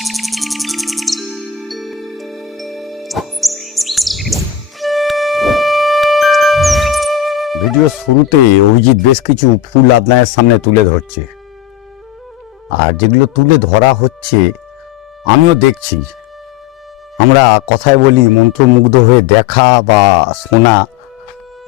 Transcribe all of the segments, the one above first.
Video শুরুতে অভিজিৎ বেশ কিছু ফুল আপনাদের সামনে তুলে ধরছে, আর যেগুলো তুলে ধরা হচ্ছে আমিও দেখছি। আমরা কথায় বলি মন্ত্রমুগ্ধ হয়ে দেখা বা শোনা,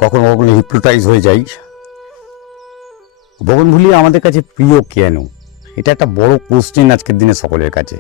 কখনো কখনো হিপনোটাইজ হয়ে যাই। বগনভুলিয়া আমাদের কাছে প্রিয় কেন, এটা একটা বড় কোশ্চেন আজকের দিনে সকলের কাছে।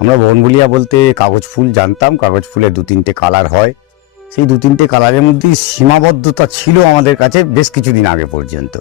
আমরা বগনভুলিয়া বলতে কাগজ ফুল জানতাম, কাগজ ফুলের 2-3টে কালার হয়, সেই 2-3টে কালারের মধ্যেই সীমাবদ্ধতা ছিল আমাদের কাছে বেশ কিছুদিন আগে পর্যন্ত।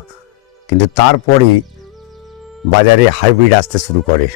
কিন্তু তারপরে বাজারে হাইব্রিড আসতে শুরু করে।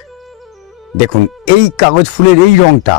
দেখুন এই কাগজ ফুলের এই রঙটা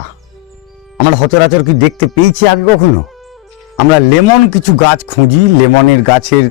আমরা সচরাচর কি দেখতে পেয়েছি আগে কখনো? আমরা লেমন কিছু গাছ খুঁজি, লেমনের গাছের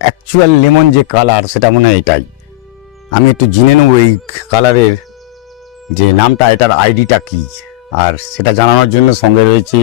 অ্যাকচুয়াল লেমন যে কালার সেটা মনে হয় এটাই। আমি একটু জেনে নেব এই কালারের যে নামটা, এটার আইডিটা কি, আর সেটা জানানোর জন্য সঙ্গে রয়েছে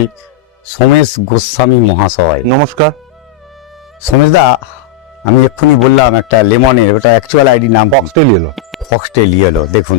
সোমেশ গোস্বামী মহাশয়। নমস্কার সোমেশ দা, আমি এক্ষুনি বললাম একটা লেমনের, ওটা অ্যাকচুয়াল আইডি নাম ফক্সটেল ইয়েলো। Foxtail yellow. দেখুন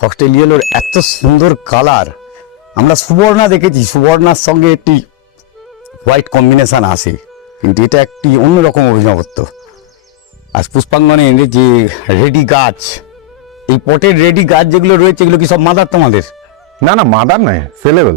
ফক্সটেল ইয়েলোর এত সুন্দর কালার। আমরা সুবর্ণা দেখেছি, সুবর্ণার সঙ্গে একটি হোয়াইট কম্বিনেশন আসে, কিন্তু এটা একটি অন্যরকম অভিনবত্ব। আর পুষ্পাঙ্গনের যে রেডি গাছ, এই পটের রেডি গাছ যেগুলো রয়েছে, এগুলো কি সব মাদার তোমাদের? না না, মাদার নয়, সেলেবল।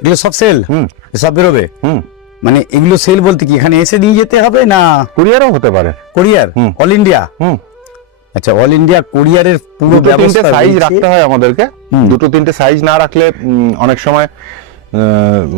এগুলো সব সেল? সব বেরোবে? মানে এগুলো সেল বলতে কি এখানে এসে নিয়ে যেতে হবে না কুরিয়ারও হতে পারে? কোরিয়ার অল ইন্ডিয়া? আচ্ছা, অল ইন্ডিয়া কোরিয়ারের পুরো ব্যবস্থা সাইজ রাখতে হয় আমাদেরকে। 2-3টে সাইজ না রাখলে অনেক সময়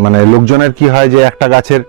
মানে লোকজনের কি হয় যে একটা গাছের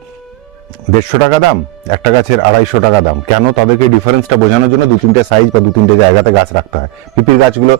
150 টাকা দাম, একটা গাছের 250 টাকা দাম। কেন? তাদেরকে ডিফারেন্সটা বোঝানোর জন্য 2-3টে সাইজ বা 2-3টে জায়গাতে গাছ রাখতে হয়। পিপির গাছগুলো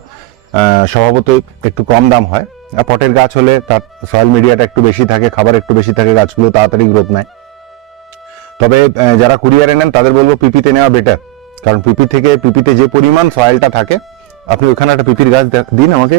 স্বভাবতই একটু কম দাম হয়, আর পটের গাছ হলে তার সয়েল মিডিয়াটা একটু বেশি থাকে, খাবার একটু বেশি থাকে, গাছগুলো তাড়াতাড়ি গ্রোথ নেয়। তবে যারা কুরিয়ারে নেন তাদের বলবো পিপিতে নেওয়া বেটার, কারণ পিপিতে যে পরিমাণ সয়েলটা থাকে, আপনি ওখানে একটা পিপির গাছ দিন আমাকে,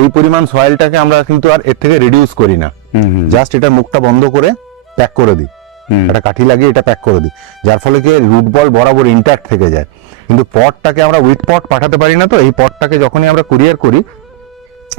এই পরিমাণ সয়েলটাকে আমরা কিন্তু আর এর থেকে রিডিউস করি না, জাস্ট এটা মুখটা বন্ধ করে প্যাক করে দিই, একটা কাঠি লাগিয়ে এটা প্যাক করে দিই, যার ফলে কি রুট বল বরাবর ইন্ট্যাক্ট থেকে যায়। কিন্তু পটটাকে আমরা উইথ পট পাঠাতে পারি না, তো এই পটটাকে যখনই আমরা কুরিয়ার করি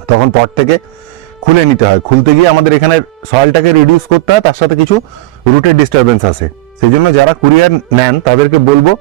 তখন পট থেকে খুলে নিতে হয়। খুলতে গিয়ে আমাদের এখানে সয়েলটাকে রিডিউস করতে হয়, তার সাথে কিছু রুটের ডিস্টারবেন্স আছে। সেই জন্য যারা কুরিয়ার নেন তাদেরকে বলবো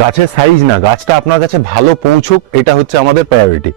গাছের সাইজ না, গাছটা আপনার কাছে ভালো পৌঁছুক, এটা হচ্ছে আমাদের প্রায়োরিটি।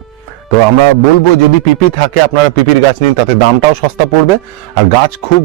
তো আমরা বলবো যদি পিপি থাকে আপনারা পিপির গাছ নিন, তাতে দামটাও সস্তা পড়বে, আর গাছ খুব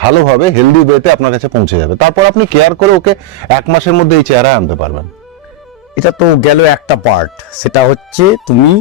ভালোভাবে হেলদি ওয়েতে আপনার কাছে পৌঁছে যাবে। তারপর আপনি কেয়ার করে ওকে 1 মাসের মধ্যে এই চেহারায় আনতে পারবেন। এটা তো গেল একটা পার্ট, সেটা হচ্ছে তুমি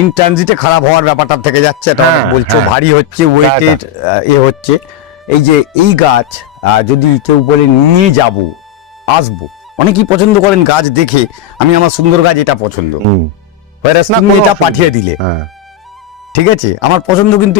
ইন ট্রানজিটে খারাপ হওয়ার ব্যাপারটা থেকে যাচ্ছে, এটা বলছো ভারী হচ্ছে, ওয়েটের হচ্ছে। এই যে এই গাছ যদি কেউ বলে নিয়ে যাব আসবো, অনেকেই পছন্দ করেন গাছ দেখে, আমি আমার সুন্দর গাছ এটা পছন্দ, এটা পাঠিয়ে দিলে ঠিক আছে, আমার পছন্দ কিন্তু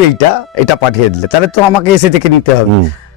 এটা পাঠিয়ে দিলে, তাহলে তো আমাকে এসে দেখে নিতে হবে।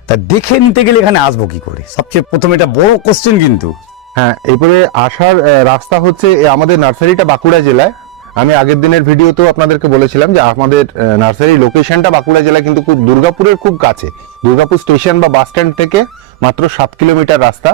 তা দেখে নিতে গেলে এখানে আসবো কি করে? সবচেয়ে প্রথম এটা বড় কোশ্চেন কিন্তু। হ্যাঁ, এরপরে আসার রাস্তা হচ্ছে আমাদের নার্সারিটা বাঁকুড়া জেলায়। আমি আগের দিনের ভিডিওতেও আপনাদেরকে বলেছিলাম যে আমাদের নার্সারি লোকেশনটা বাঁকুড়া জেলায়, কিন্তু খুব দুর্গাপুরের খুব কাছে। দুর্গাপুর স্টেশন বা বাস স্ট্যান্ড থেকে মাত্র 7 কিলোমিটার রাস্তা।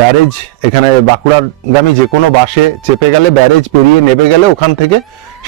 ব্যারেজ, এখানে বাঁকুড়াগামী যে কোনো বাসে চেপে গেলে, ব্যারেজ পেরিয়ে নেমে গেলে ওখান থেকে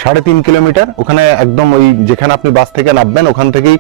3.5 কিলোমিটার, ওখানে একদম ওই যেখানে আপনি বাস থেকে নামবেন ওখান থেকেই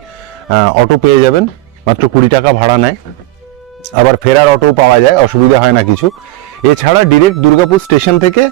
অটো পেয়ে যাবেন, মাত্র 20 টাকা ভাড়া নেয়। আবার ফেরার অটো পাওয়া যায়, অসুবিধা হয় না কিছু। এছাড়া ডিরেক্ট দুর্গাপুর স্টেশন থেকে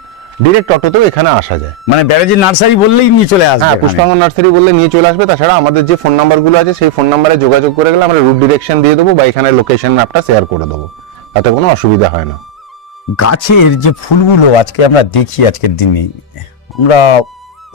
ডিরেক্ট অটোতেও এখানে আসা যায়। মানে ব্যারেজের নার্সারি বললেই নিয়ে চলে আসবে? হ্যাঁ, পুষ্পাঙ্গন নার্সারি বললে নিয়ে চলে আসবে। তাছাড়া আমাদের যে ফোন নাম্বারগুলো আছে সেই ফোন নাম্বারে যোগাযোগ করে গেলে আমরা রুট ডিরেকশন দিয়ে দেবো, বা এখানে লোকেশন ম্যাপটা শেয়ার করে দেবো, তাতে কোনো অসুবিধা হয় না। গাছের যে ফুলগুলো আজকে আমরা দেখি, আজকের দিনে আমরা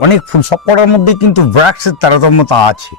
অনেক ফুল, সব কটার মধ্যে কিন্তু ব্র্যাক্সের তারতম্যতা আছে।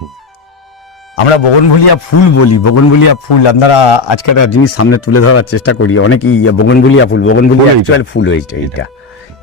আমরা বগনভুলিয়া ফুল বলি, বগনভুলিয়া ফুল আপনারা আজকে একটা জিনিস সামনে তুলে ধরার চেষ্টা করি। অনেকেই বগনভুলিয়া ফুল, বগনভুলিয়া অ্যাকচুয়াল ফুল হয়েছে এইটা।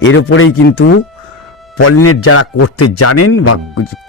এর উপরেই কিন্তু পলিনেট যারা করতে জানেন বা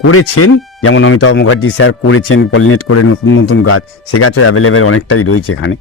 করেছেন, যেমন অমিতাভ মুখার্জি স্যার করেছেন, পলিনেট করে নতুন নতুন গাছ, সে গাছও অ্যাভেলেবেল অনেকটাই রয়েছে এখানে।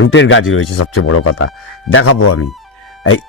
রুটের গাছ রয়েছে, সবচেয়ে বড় কথা দেখাবো আমি।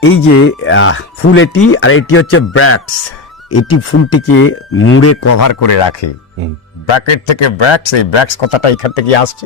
এই যে ফুল এটি, আর এটি হচ্ছে ব্র্যাক্স। এটি ফুলটিকে মুড়ে কভার করে রাখে, ব্র্যাকেট থেকে ব্র্যাক্স, এই ব্র্যাক্স কথাটা এখান থেকে আসছে।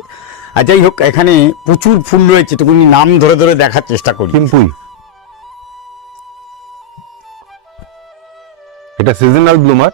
আর যাই হোক, এখানে প্রচুর ফুল রয়েছে, টুকুনি নাম ধরে ধরে দেখার চেষ্টা করি। সিম্পুল এটা সিজনাল ব্লুমার,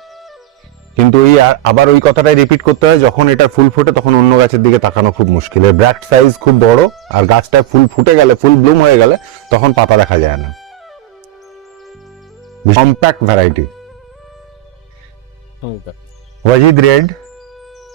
কিন্তু ওই আবার ওই কথাটাই রিপিট করতে হয়, যখন এটা ফুল ফোটে তখন অন্য গাছের দিকে তাকানো খুব মুশকিল। এর ব্রাক্ট সাইজ খুব বড়, আর গাছটা ফুল ফুটে গেলে, ফুল ব্লুম হয়ে গেলে তখন পাতা দেখা যায় না। কম্প্যাক্ট ভ্যারাইটি ওয়াজিদ রেড,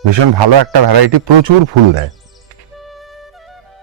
ভীষণ ভালো একটা ভ্যারাইটি, প্রচুর ফুল দেয়।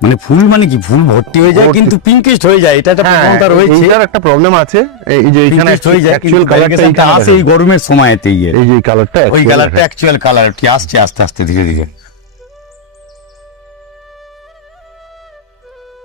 মানে ফুল মানে কি, ফুল ভর্তি হয়ে যায় কিন্তু পিঙ্কিস্ট হয়ে যায়, এটা একটা প্রবণতা রয়েছে। এইটার একটা প্রবলেম আছে, এই যে এখানে Pinkish হয়ে যায়, অ্যাকচুয়াল কিন্তু কালারটা variegationটা আসে এই গরমের সময়তেই, এই যে কালারটা, ওই কালারটা অ্যাকচুয়াল কালারটি আসছে আস্তে আস্তে ধীরে ধীরে।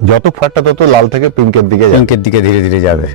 যত ফাটটা তত লাল থেকে পিঙ্কের দিকে যাবে, পিঙ্কের দিকে ধীরে ধীরে যাবে।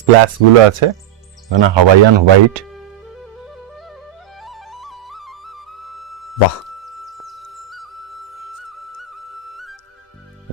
স্প্ল্যাশ গুলো আছে, মানে হাওয়াইয়ান হোয়াইট। বাহ,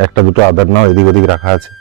একটা দুটো আদার নাও এদিক ওদিক রাখা আছে।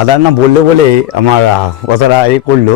আদারনা বললে বলে আমার কথাটা করলো।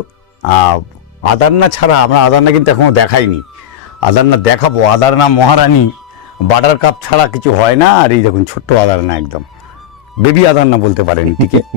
আদারনা ছাড়া আমরা আদারনা কিন্তু এখনো দেখাইনি, আদারনা দেখাবো। আদারনা মহারানী বাটার কাপ ছাড়া কিছু হয় না। আর এই দেখুন ছোট্ট আদারনা, একদম বেবি আদারনা বলতে পারেন, ঠিক আছে।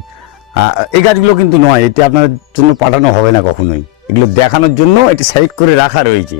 এই গাছগুলো কিন্তু নয়, এটা আপনার জন্য পাঠানো হবে না কখনোই, এগুলো দেখানোর জন্য এটি সাইড করে রাখা রয়েছে।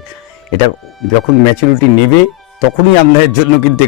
এটা যখন ম্যাচুরিটি নেবে তখনই আপনাদের জন্য কিন্তু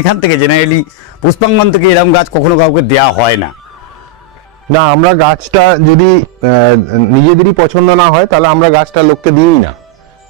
এখান থেকে জেনারেলি পুষ্পাঙ্গন থেকে এরকম গাছ কখনো কাউকে দেওয়া হয় না। না, আমরা গাছটা যদি নিজেদেরই পছন্দ না হয় তাহলে আমরা গাছটা লোককে দিই না,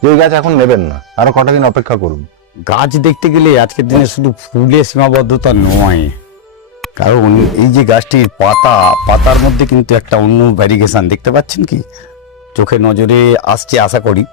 যে ওই গাছ এখন নেবেন না, আরো কটা দিন অপেক্ষা করুন। গাছ দেখতে গেলে আজকের দিনে শুধু ফুলের সীমাবদ্ধতা নয়, কারণ এই যে গাছটির পাতার মধ্যে কিন্তু একটা অন্য ভ্যারিগেশন দেখতে পাচ্ছেন কি, চোখে নজরে আসছে আশা করি।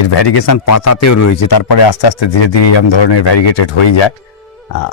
এর ভ্যারিগেশন পাতাতেও রয়েছে, তারপরে আস্তে আস্তে ধীরে ধীরে এরকম ধরনের ভ্যারিগেটেড হয়ে যায়।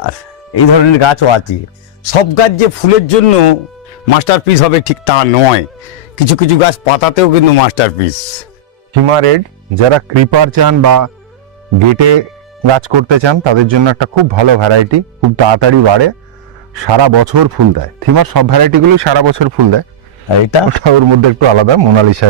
আর এই ধরনের গাছও আছে। সব গাছ যে ফুলের জন্য মাস্টারপিস হবে ঠিক তা নয়, কিছু কিছু গাছ পাতাতেও কিন্তু মাস্টারপিস। থিমা রেড, যারা ক্রিপার চান বা গেটে গাছ করতে চান তাদের জন্য একটা খুব ভালো ভ্যারাইটি, খুব তাড়াতাড়ি বাড়ে, সারা বছর ফুল দেয়। থিমার সব ভ্যারাইটিগুলোই সারা বছর ফুল দেয়, আর এটা ওটা ওর মধ্যে একটু আলাদা, মোনালিসা।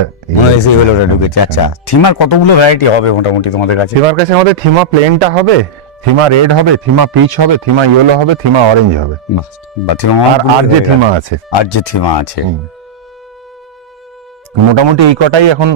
হলো ওটা ঢুকেছে। আচ্ছা, থিমার কতগুলো ভ্যারাইটি হবে মোটামুটি তোমাদের কাছে? থিমার কাছে আমাদের থিমা প্লেনটা হবে, থিমা রেড হবে, থিমা পিচ হবে, থিমা ইয়েলো হবে, থিমা অরেঞ্জ হবে, বা থিমা আর যে থিমা আছে, আর যে থিমা আছে মোটামুটি এই কটাই এখন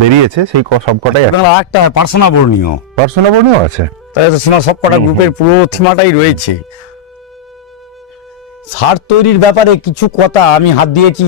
বেরিয়েছে, সেই সব কটাই আছে। একটা পার্সোনা বর্ণীয়, পার্সোনা বর্ণীয় আছে, তাই তো থিমা সব কটা গ্রুপের পুরো থিমাটাই রয়েছে। সার তৈরির ব্যাপারে কিছু কথা আমি হাত দিয়েছি,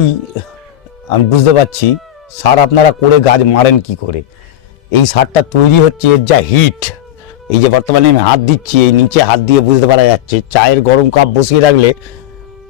আমি বুঝতে পারছি সার আপনারা করে গাছ মারেন কি করে। এই সারটা তৈরি হচ্ছে, এর যা হিট, এই যে বর্তমানে আমি হাত দিচ্ছি, এই নিচে হাত দিয়ে বুঝতে পারা যাচ্ছে চায়ের গরম কাপ বসিয়ে রাখলে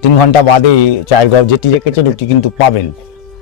3 ঘন্টা বাদে চায়ের গরম যেটি রেখেছেন ওটি কিন্তু পাবেন,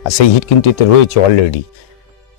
আর সেই হিট কিন্তু এতে রয়েছে অলরেডি।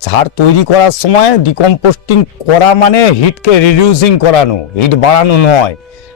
সার তৈরি করার সময় ডিকম্পোস্টিং করা মানে হিটকে রিডিউসিং করানো, হিট বাড়ানো নয়।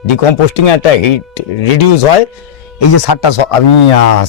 ডিকম্পোস্টিং একটা হিট রিডিউস হয়। এই যে সারটা আমি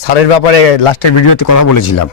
সারের ব্যাপারে লাস্টের ভিডিওতে কথা বলেছিলাম,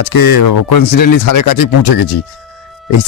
আজকে কোইন্সিডেন্টলি সারের কাছেই পৌঁছে গেছি। এই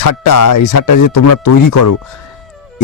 সারটা যে তোমরা তৈরি করো,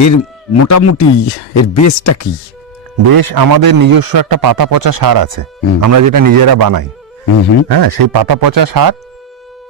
এর মোটামুটি এর বেসটা কি? বেশ, আমাদের নিজস্ব একটা পাতা পচা সার আছে, আমরা যেটা নিজেরা বানাই। হ্যাঁ, সেই পাতা পচা সার,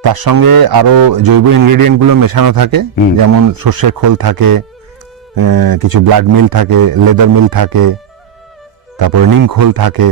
তার সঙ্গে আরো জৈব ইনগ্রেডিয়েন্ট গুলো মেশানো থাকে, যেমন সর্ষের খোল থাকে, কিছু ব্লাড মিল থাকে, লেদার মিল থাকে, তারপরে নিম খোল থাকে,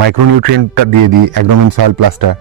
মাইক্রোনিউট্রিয়েন্টটা দিয়ে দিই, একদম সয়েল প্লাস্টার,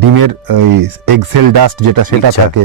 ডিমের ওই এক্সেল ডাস্ট যেটা সেটা থাকে,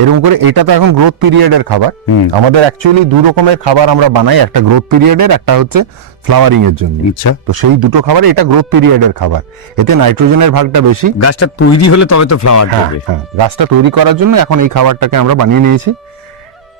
এরকম করে। এটা তো এখন গ্রোথ পিরিয়ডের খাবার। আমাদের অ্যাকচুয়ালি 2 রকমের খাবার আমরা বানাই, একটা গ্রোথ পিরিয়ডের, একটা হচ্ছে ফ্লাওয়ারিং এর জন্য। আচ্ছা, তো সেই দুটো খাবার, এটা গ্রোথ পিরিয়ডের খাবার, এতে নাইট্রোজেনের ভাগটা বেশি। গাছটা তৈরি হলে তবে তো ফ্লাওয়ার হবে। হ্যাঁ, গাছটা তৈরি করার জন্য এখন এই খাবারটাকে আমরা বানিয়ে নিয়েছি,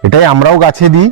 এটাই আমরাও গাছে দিই,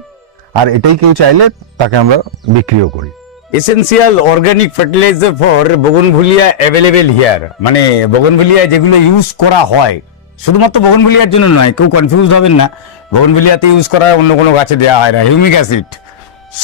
আর এটাই কেউ চাইলে তাকে আমরা বিক্রিও করি। Essential organic fertiliser for bougainvillea available here, মানে বোগনভিলিয়া যেগুলো ইউজ করা হয়, শুধুমাত্র বোগনভিলিয়ার জন্য নয়, কেউ কনফিউজ হবেন না। বোগনভিলিয়াতে ইউজ করা হয়, অন্য কোনো গাছে দেওয়া হয় না। হিউমিক অ্যাসিড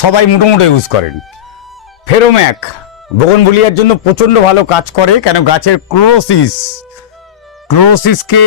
সবাই মোটামুটি ইউজ করেন। ফেরোম্যাক বোগনভিলিয়ার জন্য প্রচন্ড ভালো কাজ করে, কেন গাছের ক্লোরোসিসকে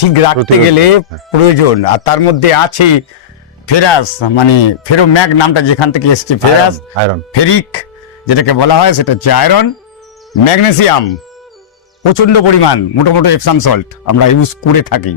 ঠিক রাখতে গেলে প্রয়োজন। আর তার মধ্যে আছে ফেরাস, মানে ফেরোম্যাক নামটা যেখান থেকে এসছে, ফেরাস, আয়রন, ফেরিক যেটাকে বলা হয়, সেটা হচ্ছে আয়রন, ম্যাগনেসিয়াম প্রচন্ড পরিমাণ, মোটামুটি এপসাম সল্ট আমরা ইউজ করে থাকি।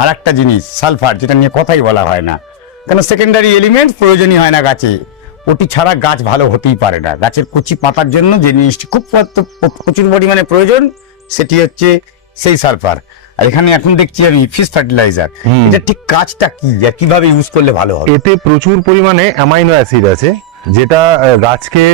আর একটা জিনিস সালফার, যেটা নিয়ে কথাই বলা হয় না, কেন সেকেন্ডারি এলিমেন্ট প্রয়োজনই হয় না গাছে। ওটি ছাড়া গাছ ভালো হতেই পারে না। গাছের কচি পাতার জন্য যে জিনিসটি খুব প্রচুর পরিমাণে প্রয়োজন সেটি হচ্ছে সেই সালফার। আর এখানে এখন দেখছি আমি ফিশ ফার্টিলাইজার, এটা ঠিক কাজটা কি আর কিভাবে ইউজ করলে ভালো হবে? এতে প্রচুর পরিমাণে অ্যামাইনো অ্যাসিড আছে, যেটা গাছকে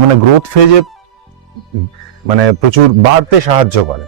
মানে গ্রোথ ফেজে মানে প্রচুর বাড়তে সাহায্য করে।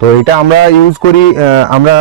তো এটা আমরা ইউজ করি, আমরা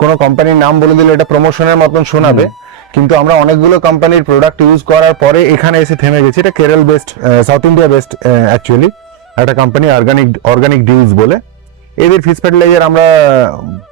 কোনো কোম্পানির নাম বলে দিলে এটা প্রমোশনের মতন শোনাবে, কিন্তু আমরা অনেকগুলো কোম্পানির প্রোডাক্ট ইউজ করার পরে এখানে এসে থেমে গেছি। এটা Kerala best, south India best actually একটা কোম্পানি, অর্গানিক ডিউজ বলে। এদের ফিশ ফার্টিলাইজার আমরা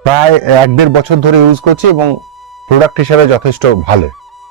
প্রায় 1-1.5 বছর ধরে ইউজ করছি এবং প্রোডাক্ট হিসেবে যথেষ্ট ভালো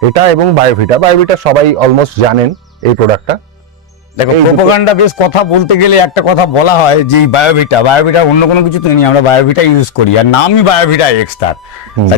এটা। এবং বায়োভিটা সবাই অলমোস্ট জানেন এই প্রোডাক্টটা। দেখো, প্রোপাগান্ডা বেশ কথা বলতে গেলে একটা কথা বলা হয় যে বায়োভিটা অন্য কোনো কিছু তো নেই, আমরা বায়োভিটা ইউজ করি, আর নামই বায়োভিটা এক্সট্রা।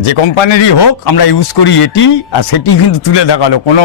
যে কোম্পানিরই হোক আমরা ইউজ করি এটি, আর সেটি কিন্তু তুলে দেখালো, কোনো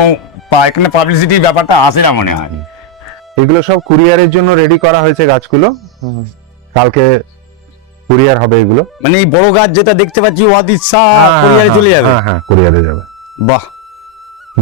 এখানে পাবলিসিটির ব্যাপারটা আসে না মনে হয়। এগুলো সব কুরিয়ারের জন্য রেডি করা হয়েছে গাছগুলো, কালকে কুরিয়ার হবে এগুলো। মানে এই বড় গাছ যেটা দেখতে পাচ্ছি ওয়াদিসা কুরিয়ারে চলে যাবে? হ্যাঁ, কুরিয়ারে যাবে। বাহ,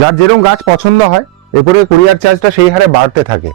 যার যেরকম গাছ পছন্দ হয়, এরপরে কুরিয়ার চার্জটা সেই হারে বাড়তে থাকে।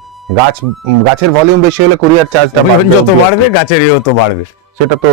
গাছের ভলিউম বেশি হলে কুরিয়ার চার্জটা যত বাড়বে গাছের এও তো বাড়বে, সেটা তো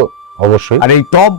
অবশ্যই। আর এই টব,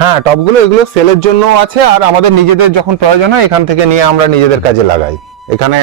হ্যাঁ টবগুলো এগুলো সেলের জন্য আছে, আর আমাদের নিজেদের যখন প্রয়োজন হয় এখান থেকে নিয়ে আমরা নিজেদের কাজে লাগাই। এখানে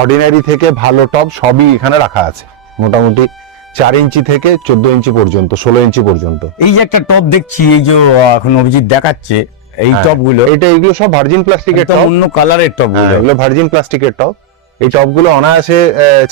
অর্ডিনারি থেকে ভালো টব সবই এখানে রাখা আছে, মোটামুটি 4 ইঞ্চি থেকে 14 ইঞ্চি পর্যন্ত, 16 ইঞ্চি পর্যন্ত। এই যে একটা টব দেখছি, এই যে এখন অভিজিৎ দেখাচ্ছে এই টবগুলো, এগুলো সব ভার্জিন প্লাস্টিকের টব, অন্য কালারের টবগুলো, এগুলো ভার্জিন প্লাস্টিকের টব। এই টবগুলো অনায়াসে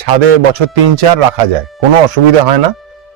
ছাদে বছর 3-4 রাখা যায়, কোনো অসুবিধা হয় না।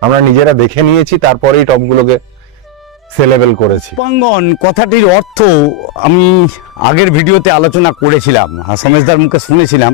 আমরা নিজেরা দেখে নিয়েছি, তারপরে এই টবগুলোকে সেলেবল করেছি। পুষ্পাঙ্গন কথাটির অর্থ আমি আগের ভিডিওতে আলোচনা করেছিলাম আর সমেশদার মুখে শুনেছিলাম।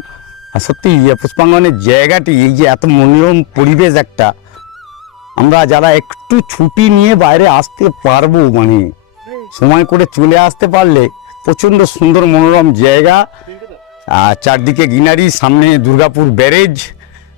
আর সত্যি পুষ্পাঙ্গনের জায়গাটি, এই যে এত মনোরম পরিবেশ একটা, আমরা যারা একটু ছুটি নিয়ে বাইরে আসতে পারবো, মানে সময় করে চলে আসতে পারলে প্রচণ্ড সুন্দর মনোরম জায়গা। আর চারদিকে গ্রিনারি, সামনে দুর্গাপুর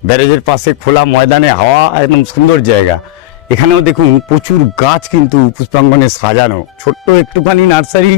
ব্যারেজের পাশে খোলা ময়দানে হাওয়া, একদম সুন্দর জায়গা। এখানেও দেখুন প্রচুর গাছ কিন্তু পুষ্পাঙ্গনে সাজানো, ছোট্ট একটুখানি নার্সারি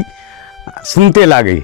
শুনতে লাগে।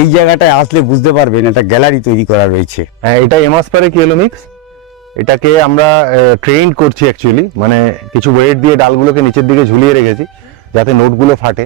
এই জায়গাটায় আসলে বুঝতে পারবেন একটা গ্যালারি তৈরি করা রয়েছে। হ্যাঁ, এটা এমাসপারে কিলোমিক্স, এটাকে আমরা ট্রেন করছি অ্যাকচুয়ালি, মানে কিছু ওয়েট দিয়ে ডালগুলোকে নিচের দিকে ঝুলিয়ে রেখেছি যাতে নোটগুলো ফাটে।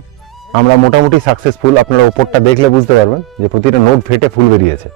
আমরা মোটামুটি সাকসেসফুল, আপনারা ওপরটা দেখলে বুঝতে পারবেন যে প্রতিটা নোট ফেটে ফুল বেরিয়েছে।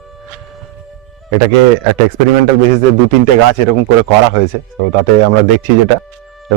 এটাকে একটা এক্সপেরিমেন্টাল বেসিসে 2-3টে গাছ এরকম করে করা হয়েছে, তো তাতে আমরা দেখছি যেটা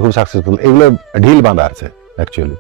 খুব সাকসেসফুল। এগুলো ঢিল বাঁধা আছে অ্যাকচুয়ালি।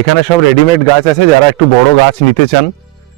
এখানে সব রেডিমেড গাছ আছে, যারা একটু বড় গাছ নিতে চান,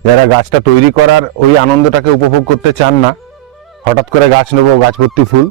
যারা গাছটা তৈরি করার ওই আনন্দটাকে উপভোগ করতে চান না, হঠাৎ করে গাছ নেবো গাছ ভর্তি ফুল,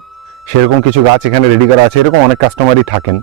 সেরকম কিছু গাছ এখানে রেডি করা আছে। এরকম অনেক কাস্টমারই থাকেন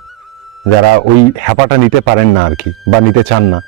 যারা ওই হ্যাপাটা নিতে পারেন না আর কি, বা নিতে চান না,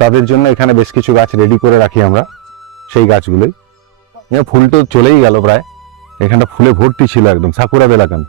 তাদের জন্য এখানে বেশ কিছু গাছ রেডি করে রাখি আমরা। সেই গাছগুলোই ফুল তো চলেই গেল প্রায়, এখানটা ফুলে ভর্তি ছিল একদম। সাকুরা বেলাকান,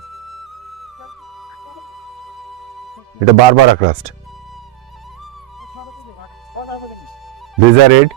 এটা বারবার ক্রাস্ট, ব্রিজা রেড,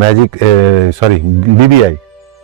ম্যাজিক বিবিআই,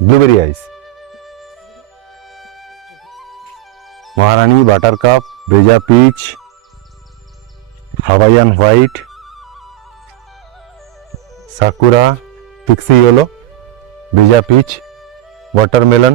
ব্লুবেরি আইস, মহারানী, বাটারকাপ, ব্রেজা peach, Hawaiian white, sakura, pixie yellow, ব্রেজা পিচ, ওয়াটারমেলন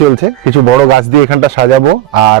চলছে। কিছু বড় গাছ দিয়ে এখানটা সাজাবো, আর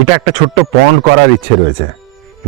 এটা একটা ছোট্ট পন্ড করার ইচ্ছে রয়েছে।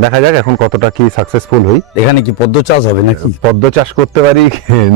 দেখা যাক এখন কতটা কি সাকসেসফুল হই। এখানে কি পদ্ম চাষ হবে নাকি? পদ্ম চাষ করতে পারি,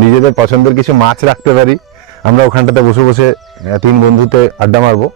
নিজেদের পছন্দের কিছু মাছ রাখতে পারি। আমরা ওখানটাতে বসে বসে 3 বন্ধুতে আড্ডা মারবো,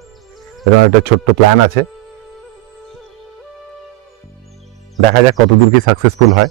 এরকম একটা ছোট্ট প্ল্যান আছে। দেখা যাক কতদূর কি সাকসেসফুল হয়।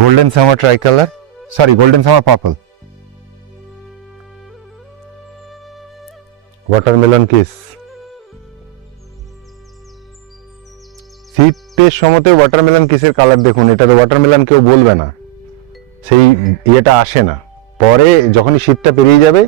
Golden summer ট্রাইকালার, golden summer purple, watermelon kiss. শীতের সময়তে ওয়াটারমেলন কিসের কালার দেখুন, এটা তো ওয়াটারমেলন কেউ বলবে না, সেই ইয়েটা আসে না। পরে যখনই শীতটা পেরিয়ে যাবে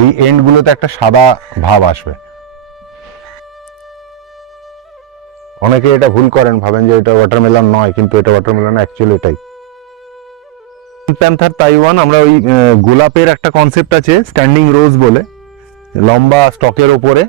এই এন্ড গুলোতে একটা সাদা ভাব আসবে। অনেকে এটা ভুল করেন, ভাবেন যে এটা ওয়াটারমেলন নয়, কিন্তু এটা ওয়াটারমেলন অ্যাকচুয়ালি এটাই। প্যান্থার তাইওয়ান, আমরা ওই গোলাপের একটা কনসেপ্ট আছে স্ট্যান্ডিং রোজ বলে, লম্বা স্টকের ওপরে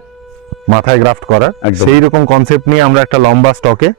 মাথায় গ্রাফট করার, সেই রকম কনসেপ্ট নিয়ে আমরা একটা লম্বা স্টকে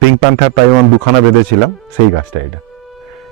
পিঙ্ক প্যান্থার তাইওয়ান দুখানা বেঁধেছিলাম, সেই গাছটা এটা।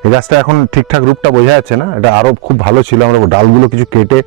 এই গাছটা এখন ঠিকঠাক রূপটা বোঝা যাচ্ছে না, এটা আরো খুব ভালো ছিল। আমরা ডালগুলো কিছু কেটে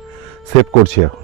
সেভ করছি এখন।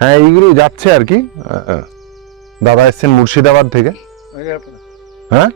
হ্যাঁ, এইগুলো যাচ্ছে আর কি। দাদা এসছেন মুর্শিদাবাদ থেকে। হ্যাঁ,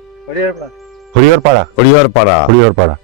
হরিহরপাড়া। হরিহরপাড়া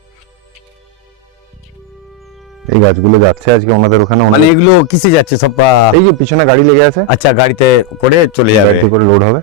এই গাছগুলো যাচ্ছে আজকে ওনাদের ওখানে। মানে এগুলো কিসে যাচ্ছে সব? এই যে পিছনে গাড়ি লেগে আছে। আচ্ছা, গাড়িতে করে চলে যাবে, গাড়িতে করে লোড হবে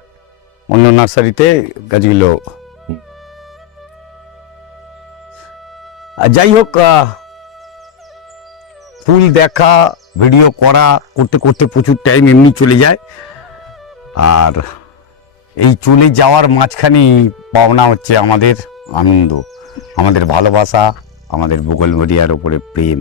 অন্য নার্সারিতে গাছগুলো। যাই হোক, ফুল দেখা, ভিডিও করা করতে করতে প্রচুর টাইম এমনি চলে যায়। আর এই চলে যাওয়ার মাঝখানেই পাওনা হচ্ছে আমাদের আনন্দ, আমাদের ভালোবাসা, আমাদের বোগনভেলিয়ার উপরে প্রেম।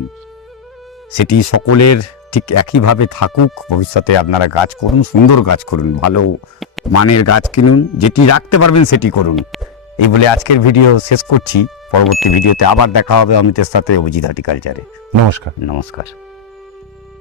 সেটি সকলের ঠিক একইভাবে থাকুক। ভবিষ্যতে আপনারা গাছ করুন, সুন্দর গাছ করুন, ভালো মানের গাছ কিনুন, যেটি রাখতে পারবেন সেটি করুন। এই বলে আজকের ভিডিও শেষ করছি। পরবর্তী ভিডিওতে আবার দেখা হবে অমিতের সাথে, অভিজিৎ হর্টিকালচারে। নমস্কার। নমস্কার।